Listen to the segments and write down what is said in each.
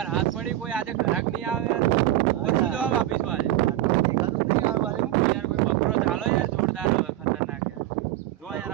યાર હાથ પડી કોઈ આજે ગ્રાહક નહીં આવે યાર ઓછું જવાબ આપીશું આજે યાર કોઈ બકરો ચાલો યાર જોરદાર હવે ખતરનાક જો યાર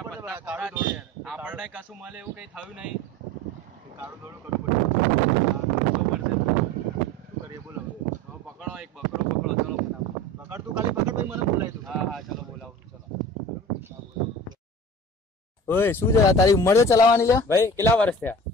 આપણને કશું મળે એવું કઈ થયું નહીં કાળું થોડું કરવું પડશે શું કરીએ બોલો પકડો એક બકરો પકડો ચલો પકડ તું ખાલી પકડ ભાઈ મને બોલાય તું હા ચલો બોલાવું ચલો ઓય શું છે તારી ઉંમર છે ચલાવવાની લે ભાઈ કેટલા વર્ષ થયા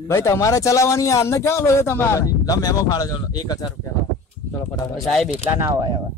ભાઈ તમારે ચલાવવાની આમને ક્યાં લોયો તમારે લો મેમો ફાળો ચલો 1000 રૂપિયા લાવો ચલો ફટાફટ સાહેબ એટલા ના હોય હવે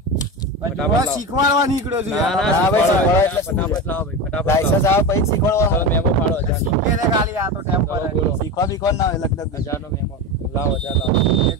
શીખવાડવા નીકળ્યો છું ના ભાઈ શીખવાડો એટલે ફટાફટ લાવો ભાઈ ફટાફટ લાયસન્સ આવ પછી શીખવાડવા ચલો મેમો ફાળો 1000 શીખે ને ખાલી આ તો ટેમ પર શીખવા બીખવા ના હોય લગભગ 1000 નો મેમો લાવો 1000 લાવો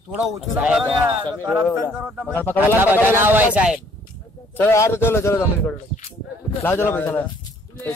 થોડા ઓછું કરો યાર પકડો ના હોય સાહેબ ચલો આ તો ચલો તમે નીકળો લાવ ચલો પૈસા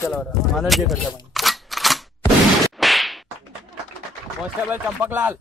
લાવ માનવ જે કરતા ભાઈ કોન્સ્ટેબલ ચંપકલાલ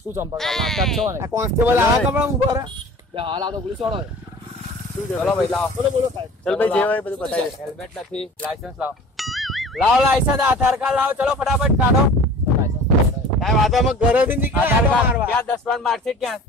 શું ચંપકલાલ લાગતા છો ને કોન્સ્ટેબલ આ કપડા ઉભા રહે બે હાલ આ તો પોલીસ વાળો શું છે ચલો ભાઈ લાવો બોલો ચલ ભાઈ જે હોય બધું બતાવી દે હેલ્મેટ નથી લાયસન્સ લાવો લાયસન્સ આધાર કાર્ડ લાવો ચલો ફટાફટ કાઢો સાહેબ આધામાં ઘરેથી નીકળ્યા આધાર કાર્ડ ક્યાં 10 માર્કશીટ ક્યાં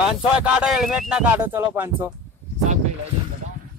500 કાઢો હેલ્મેટ ના કાઢો ચલો 500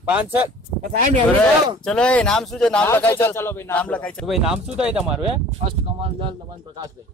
ચલો એ નામ શું છે નામ લખાય ચાલ ચલો ભાઈ નામ લખાય છે ભાઈ નામ શું થાય તમારું અષ્ટ કમાલલાલ નમન પ્રકાશભાઈ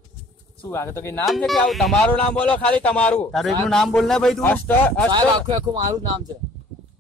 શું આગળ તો કે નામ છે કે આવું તમારું નામ બોલો ખાલી તમારું તારું એકનું નામ બોલ ને ભાઈ તું આખું મારું નામ છે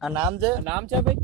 આ નામ છે ભાઈ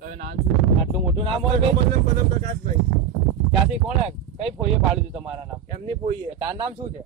હવે નામ શું આટલું મોટું નામ હોય ભાઈ પ્રકાશભાઈ ક્યાંથી કોણે કઈ ફોઈએ પાડ્યું તમારા નામ એમની ફોઈએ તારું નામ શું છે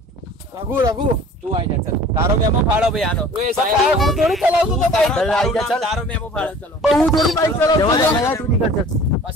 રઘુ તું આવી જા ચાલ તારો મેમો ફાળો ભાઈ આનો સાહેબ હું થોડી ચલાવું છું ભાઈ આવી જા ચાલ તારો મેમો ફાળો ચલો હું થોડી બાઈક ચલાવું છું તું નીકળ ચાલ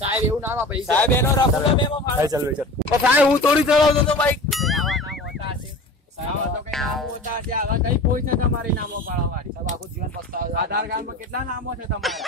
સાહેબ એવું ના ભાઈ સાહેબ એનો રાખો મેમો ફાળો ચાલ ભાઈ ચાલ સાહેબ હું થોડી ચલાવતો તો બાઈક આવા નામ હોતા હશે સાહેબ તો કઈ નામ હોતા હશે આવા કઈ કોઈ છે તમારી નામો પાડવાની સાહેબ આખું જીવન પસ્તાવ આધાર કાર્ડમાં કેટલા નામો છે તમારા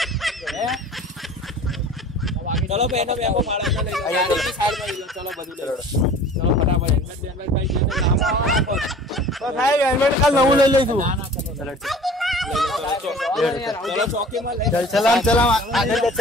હે ચલો ભાઈ એનો મેમો ફાળો લઈ લો સાઈડમાં લઈ લો ચલો બધું લઈ લો ચલો ફટાફટ હેલ્મેટ કઈ છે નામ આપો તો સાહેબ હેલ્મેટ કાલ નવું લઈ લઈશું ચલો ચોકીમાં લઈ ચલ ચલામ આગળ ચલ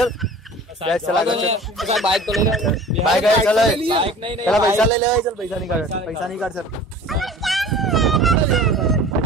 બાઈક તો લઈ લો બાઈક ચલ બાઈક નહીં ચલ પૈસા લઈ લેવાય ચલ પૈસા નીકાળ સર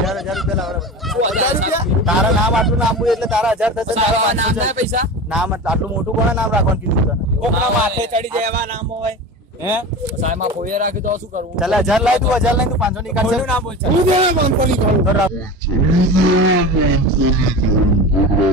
1000 રૂપિયા લાવડા 1000 રૂપિયા તારા નામ આટલું નામ એટલે તારા 1000 થશે તારા નામ ના પૈસા નામ આટલું મોટું કોણ નામ રાખવાનું કીધું તને કોકના માથે ચડી જાય એવા નામ હોય હે સાહેબ માં ફોઈએ રાખી તો શું કરવું ચાલ 1000 લાય તું 1000 લઈને તું 500 નીકાળ ખોટું નામ બોલ ચાલ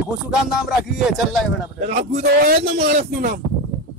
હું શું કામ નામ રાખ્યું એ ચાલ લાય ફટાફટ રાખવું તો હોય ને માણસ નું નામ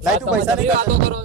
લાય તું પૈસા ની વાતો કરો છો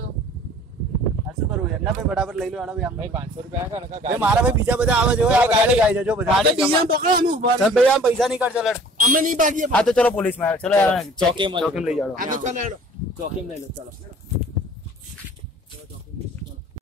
શું કરું યાર ના ભાઈ ફટાફટ લઈ લો આના ભાઈ 500 રૂપિયા કાઢો ભાઈ મારા ભાઈ બીજા બધા આવે જો ગાડી ગાઈ જજો બધા બીજા પકડ અમે ઉભા ચાલ ભાઈ આમ પૈસા નીકાળ ચાલ અમે નહીં બાકી હા તો ચલો પોલીસ માં ચલો ચોકીમાં લઈ જાઓ હા તો ચાલ ચોકીમાં લઈ લો ચલો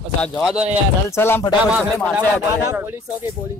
બસ આ જવા દો ને યાર ચાલ ચાલ આમ ફટાફટ પોલીસ ચોકી પોલીસ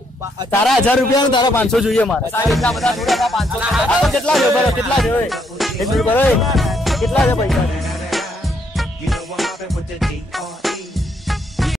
તારા 1000 રૂપિયા ને તારા 500 જોઈએ મારે સાહેબ એટલા બધા થોડા 500 કેટલા છે બરો કેટલા છે ઓય એક મિનિટ બરો કેટલા છે પૈસા